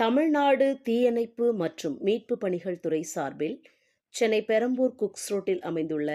தமிழ்நாடு தீயணைப்பு மற்றும் மீட்பு பணிகள் துறை சார்பில் சென்னை பெரம்பூர் குக்ஸ் ரோட்டில் அமைந்துள்ள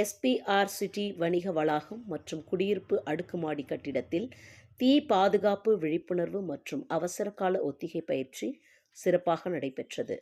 எஸ்பிஆர் சிட்டி வணிக வளாகம் மற்றும் குடியிருப்பு அடுக்குமாடி கட்டிடத்தில் தீ பாதுகாப்பு விழிப்புணர்வு மற்றும் அவசரகால ஒத்திகை பயிற்சி சிறப்பாக நடைபெற்றது.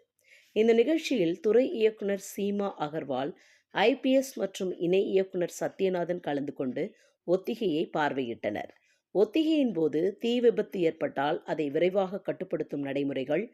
இந்த நிகழ்ச்சியில் துறை இயக்குனர் சீமா அகர்வால், IPS மற்றும் இணை இயக்குனர் சத்யநாதன் கலந்து கொண்டு ஒத்திகையை பார்வையிட்டனர். ஒத்திகையின் போது தீ விபத்து ஏற்பட்டால் அதை விரைவாக கட்டுப்படுத்தும் நடைமுறைகள்,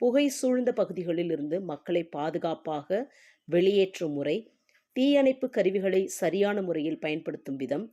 புகை சூழ்ந்த பகுதிகளில் இருந்து மக்களை பாதுகாப்பாக வெளியேற்றும் முறை, தீயணைப்பு கருவிகளை சரியான முறையில் பயன்படுத்தும் விதம்,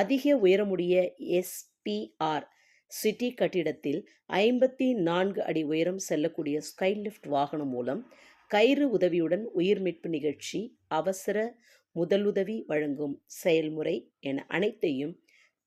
அதிக உயரமுடைய SPR சிட்டி கட்டிடத்தில் 54 அடி உயரம் செல்லக்கூடிய ஸ்கைலிஃப்ட் வாகனம் மூலம் கயிறு உதவியுடன் உயிர் மீட்பு நிகழ்ச்சி, அவசர முதலுதவி வழங்கும் செயல்முறை என அனைத்தையும்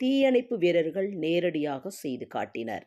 தீயணைப்பு வீரர்கள் நேரடியாக செய்து காட்டினர்.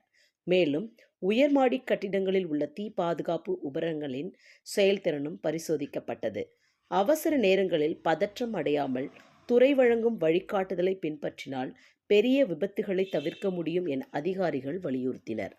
மேலும் உயர்மாடி கட்டிடங்களில் உள்ள தீ பாதுகாப்பு உபகரணங்களின் செயல்திறனும் பரிசோதிக்கப்பட்டது. அவசர நேரங்களில் பதற்றம் அடையாமல் துறை வழங்கும் வழிகாட்டுதலை பின்பற்றினால் பெரிய விபத்துகளை தவிர்க்க முடியும் என அதிகாரிகள் வலியுறுத்தினர்.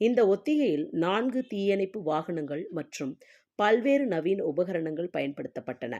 இந்த ஒத்திகையில் 4 தீயணைப்பு வாகனங்கள் மற்றும் பல்வேறு நவீன உபகரணங்கள் பயன்படுத்தப்பட்டன.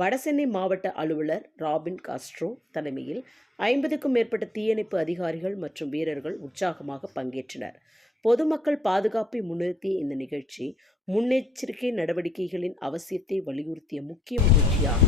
வடசென்னை மாவட்ட அலுவலர் ராபின் காஸ்ட்ரோ தலைமையில் 50க்கும் மேற்பட்ட தீயணைப்பு அதிகாரிகள் மற்றும் வீரர்கள் உற்சாகமாக பங்கேற்றனர். பொதுமக்கள் பாதுகாப்பை முன்னிறுத்திய இந்த நிகழ்ச்சி முன்னெச்சரிக்கை நடவடிக்கைகளின் அவசியத்தை வலியுறுத்திய முக்கிய நிகழ்ச்சியாக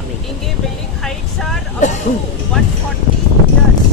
அமைந்தது. இங்கே building heights are up to 140 meters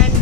and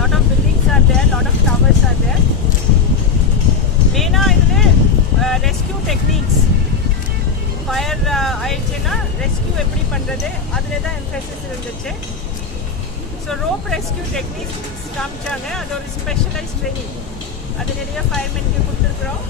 lot of buildings are there, lot of towers are there. மெயினா இதில் ரெஸ்கியூ டெக்னிக்ஸ், ஃபயர் ஆயிடுச்சுன்னா ரெஸ்கியூ எப்படி பண்ணுறது அதில் தான் எம்ஃபசிஸ் இருந்துச்சு. ஸோ ரோப் ரெஸ்கியூ டெக்னிக்ஸ் காமிச்சாங்க. அது ஒரு ஸ்பெஷலைஸ்ட் ட்ரைனிங், அது நிறைய ஃபயர்மேனுக்கு கொடுத்துருக்குறோம்.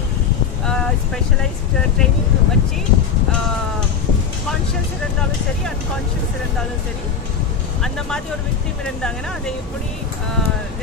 ஸ்பெஷலைஸ்ட் ட்ரைனிங் வச்சு கான்ஷியஸ் இருந்தாலும் சரி, அன்கான்ஷியஸ் இருந்தாலும் சரி, அந்த மாதிரி ஒரு விக்டிம் இருந்தாங்கன்னா அதை எப்படி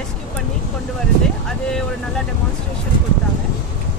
ரெஸ்கியூ பண்ணி கொண்டு வருது, அது ஒரு நல்ல டெமான்ஸ்ட்ரேஷன் கொடுத்தாங்க.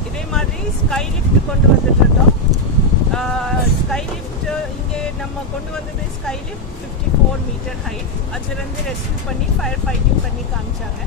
இதே மாதிரி ஸ்கை லிஃப்ட் கொண்டு வந்துட்டு இருந்தோம். ஸ்கை லிஃப்ட் இங்கே நம்ம கொண்டு வந்தது ஸ்கை லிஃப்ட் 54 மீட்டர் ஹைட். அதுலேருந்து ரெஸ்கியூ பண்ணி ஃபயர் ஃபைட்டிங் பண்ணி காமிச்சாங்க.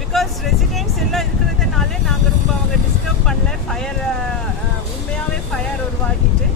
பிகாஸ் ரெசிடென்ட்ஸ் எல்லாம் இருக்கிறதுனால நாங்கள் ரொம்ப அவங்க டிஸ்டர்ப் பண்ணல. ஃபயர் உண்மையாகவே ஃபயர் உருவாகிட்டு,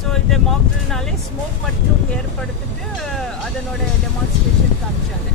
ஸோ இந்த மாக்ட்ரில்னாலே ஸ்மோக் மட்டும் ஏற்படுத்திட்டு அதனோட டெமான்ஸ்ட்ரேஷன் காமிச்சாங்க.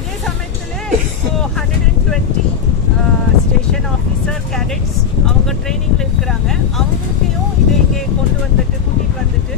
இதே சமயத்தில் இப்போது 120 ஸ்டேஷன் ஆஃபீஸர் கேடட்ஸ் அவங்க ட்ரைனிங்கில் இருக்கிறாங்க. அவங்களுக்கையும் இதை இங்கே கொண்டு வந்துட்டு கூட்டிகிட்டு வந்துட்டு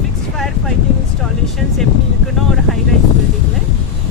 ஃபிக்ஸ்ட் ஃபயர் ஃபைட்டிங் இன்ஸ்டாலேஷன்ஸ் எப்படி இருக்குன்னா ஒரு ஹைரைஸ் பில்டிங்கில்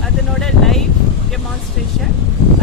அதனோட லைவ் டெமான்ஸ்ட்ரேஷன்,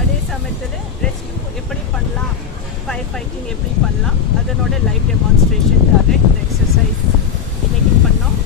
அதே சமயத்தில் ரெஸ்கியூ எப்படி பண்ணலாம், ஃபயர் ஃபைட்டிங் எப்படி பண்ணலாம் அதனோட லைவ் டெமான்ஸ்ட்ரேஷனுக்காக இந்த எக்ஸசைஸ் இன்றைக்கி பண்ணோம்.